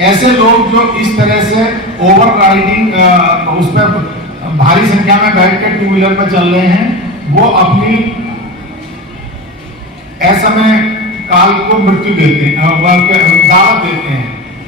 ऐसे लोग जो इस तरह से ओवर राइडिंग उस पर भारी संख्या में बैठ के टू व्हीलर पर चल रहे हैं, वो अपनी असमय काल को मृत्यु देते हैं, दावत देते हैं।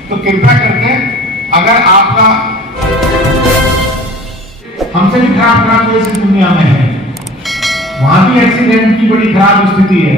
तो कृपया करके अगर आपका हमसे भी खराब देश इस दुनिया में है, वहां भी एक्सीडेंट की बड़ी खराब स्थिति है।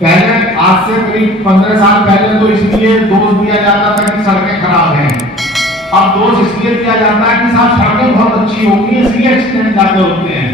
पहले आज से करीब 15 साल पहले तो इसलिए दोष दिया जाता था कि सड़कें खराब हैं, अब दोष इसलिए दिया जाता है कि साहब सड़कें बहुत अच्छी होगी इसलिए एक्सीडेंट ज्यादा होते हैं,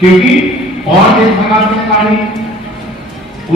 क्योंकि और तेज भगाते हैं गाड़ी,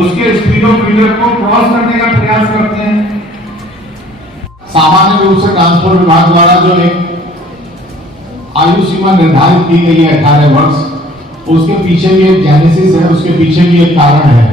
उसके स्पीडोमीटर को क्रॉस करने का प्रयास करते हैं। सामान्य रूप से ट्रांसपोर्ट विभाग द्वारा जो एक आयु सीमा निर्धारित की गई है 18 वर्ष, उसके पीछे भी एक जेनेसिस है, उसके पीछे भी एक कारण है।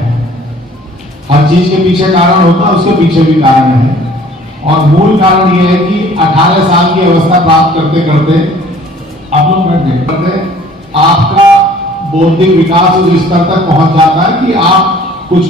हर चीज के पीछे कारण होता है, उसके पीछे भी कारण है। और मूल कारण यह है कि 18 साल की अवस्था प्राप्त करते करते आपका बौद्धिक विकास उस स्तर तक पहुंच जाता है कि आप कुछ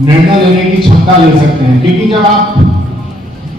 निर्णय लेने की क्षमता ले सकते हैं। क्योंकि जब आप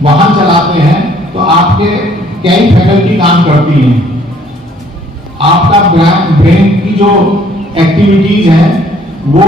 वाहन चलाते हैं तो आपके कई फैकल्टी काम करती हैं, आपका ब्रेन की जो एक्टिविटीज हैं वो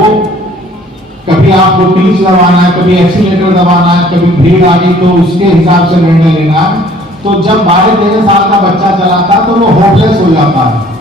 कभी आपको क्लच दबाना है, कभी एक्सीलेटर दबाना है, कभी भीड़ आ गई तो उसके हिसाब से निर्णय लेना है। तो जब 12-13 साल का बच्चा चलाता है तो वो होपलेस हो जाता है।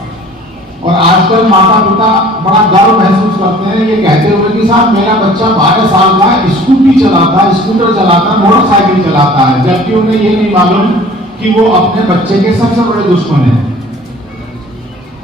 और आजकल माता पिता बड़ा गर्व महसूस करते हैं ये कहते हुए कि साहब मेरा बच्चा 12 साल का स्कूटी चलाता है, स्कूटर चलाता है, मोटरसाइकिल चलाता है, जबकि उन्हें ये नहीं मालूम कि वो अपने बच्चे के सबसे बड़े दुश्मन हैं।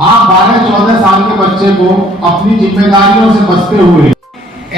आप 12-14 साल के बच्चे को अपनी जिम्मेदारियों से बचते हुए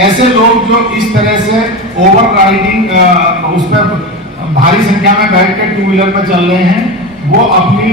ऐसे लोग जो इस तरह से ओवर राइडिंग उस पर भारी संख्या में बैठ के टू व्हीलर पर चल रहे हैं, वो अपनी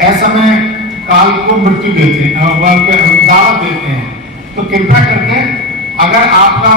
असमय काल को मृत्यु देते हैं, दावत देते हैं। तो कृपया करके अगर आपका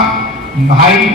भाई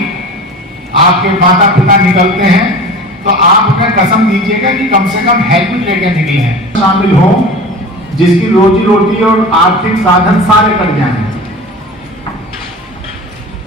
आपके माता पिता निकलते हैं तो आप उन्हें कसम दीजिएगा कि कम से कम हेलमेट लेकर निकले हैं, शामिल हो जिसकी रोजी रोटी और आर्थिक साधन सारे कट जाएं।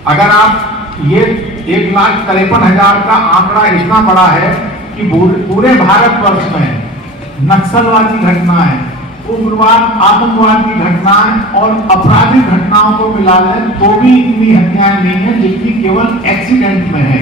अगर आप ये 1,53,000 का आंकड़ा इतना बड़ा है कि पूरे भारतवर्ष में नक्सलवादी घटनाएं, उग्रवाद, आतंकवाद की घटनाएं और आपराधिक घटनाओं को मिला लें तो भी इतनी हत्याएं नहीं है जितनी केवल एक्सीडेंट में है।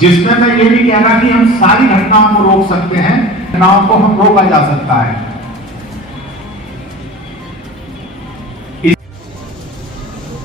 जिसमें मैं ये भी कह रहा कि हम सारी घटनाओं को रोक सकते हैं, घटनाओं को हम रोका जा सकता है।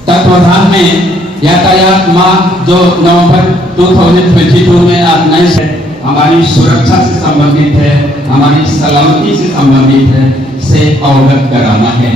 तत्वाधान में यातायात माह जो नवंबर 2022 में ऑर्गेनाइज है, हमारी सुरक्षा से संबंधित है, हमारी सलामती से संबंधित है, से अवगत कराना है।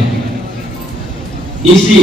इसी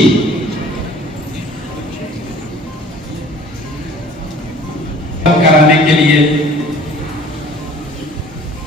कराने के लिए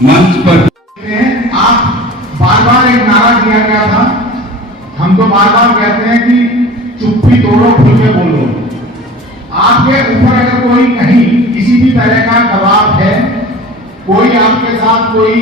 मंच पर आप बार एक नारा दिया गया था, हम तो बार कहते हैं कि चुप्पी तोड़ो खुल के बोलो। आपके ऊपर अगर कोई कहीं किसी भी तरह का दबाव है, कोई आपके साथ कोई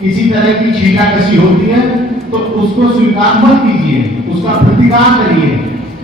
किसी तरह की छींटाकशी होती है तो उसको स्वीकार मत कीजिए, उसका प्रतिकार करिए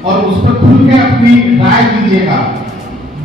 और उस पर खुल के अपनी राय दीजिएगा।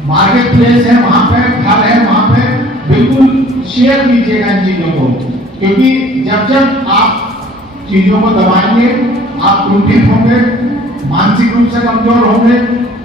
मार्केट प्लेस है, वहां पे घर है, वहां पे बिल्कुल शेयर कीजिएगा इन चीजों को, क्योंकि जब आप चीजों को दबाएंगे आप कुंठित होंगे, मानसिक रूप से कमजोर होंगे।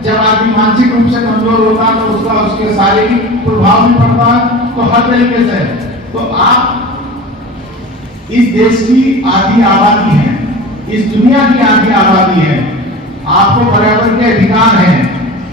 जब आदमी मानसिक रूप से कमजोर होता है तो उसके शारीरिक प्रभाव भी पड़ता है। तो हर तरीके से तो आप इस देश की आधी आबादी है, इस दुनिया की आधी आबादी है, आपको पर्यावरण के अधिकार हैं।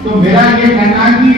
तो मेरा ये कहना है कि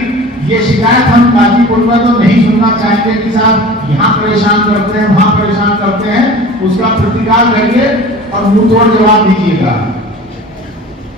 ये शिकायत हम गाजीपुर में तो नहीं सुनना चाहेंगे कि साहब यहाँ परेशान करते हैं, वहां परेशान करते हैं। उसका प्रतिकार करिए और मुंह तोड़ जवाब दीजिएगा।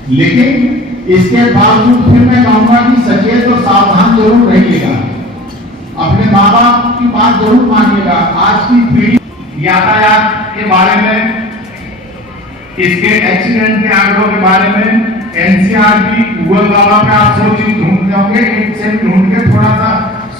लेकिन इसके बावजूद फिर मैं कहूंगा कि सचेत और सावधान जरूर रहिएगा, अपने माँ बाप की बात जरूर मानिएगा। आज की पीढ़ी यातायात के बारे में, इसके एक्सीडेंट के आंकड़ों के बारे में एनसीआरटी गूगल वाला पे आप सब चीज ढूंढ जाओगे, एक से ढूंढ के थोड़ा सा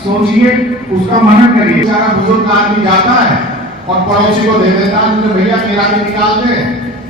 सोचिए, उसका मनन करिए। सारा बुजुर्ग आदमी जाता है और पड़ोसी को दे देता है कि भैया मेरा भी निकाल दे,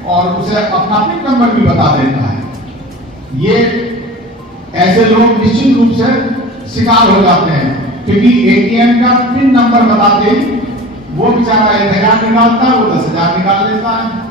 और उसे अपना पिन नंबर भी बता देता है। ये ऐसे लोग निश्चित रूप से शिकार हो जाते हैं, क्योंकि एटीएम का पिन नंबर बताते ही वो बेचारा 1000 निकालता है, वो 10,000 निकाल लेता है।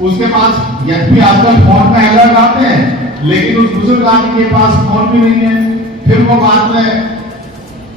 उसके पास यद्यपि आजकल फोन में अलर्ट आते हैं, लेकिन उस बुजुर्ग आदमी के पास फोन भी नहीं है। फिर वो बाद में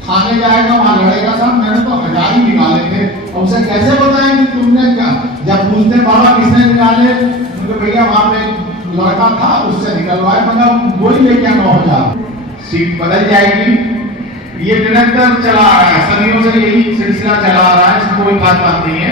थाने जाएगा, वहां लड़ेगा, साहब मैंने तो 1000 ही निकाले थे। और उसे कैसे बताएं कि तुमने क्या? जब पूछते बाबा किसने निकाले, उनके भैया वहां पे लड़का था उससे निकलवाए, मतलब वही लेके 9,000। सीट बदल जाएगी, ये निरंतर चला आ रहा है, सदियों से यही सिलसिला चला आ रहा है, इसमें कोई खास बात नहीं है।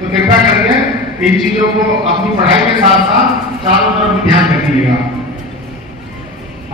तो कृपया करके इन चीजों को अपनी पढ़ाई के साथ साथ चारों तरफ ध्यान रखिएगा।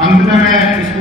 अंत में मैं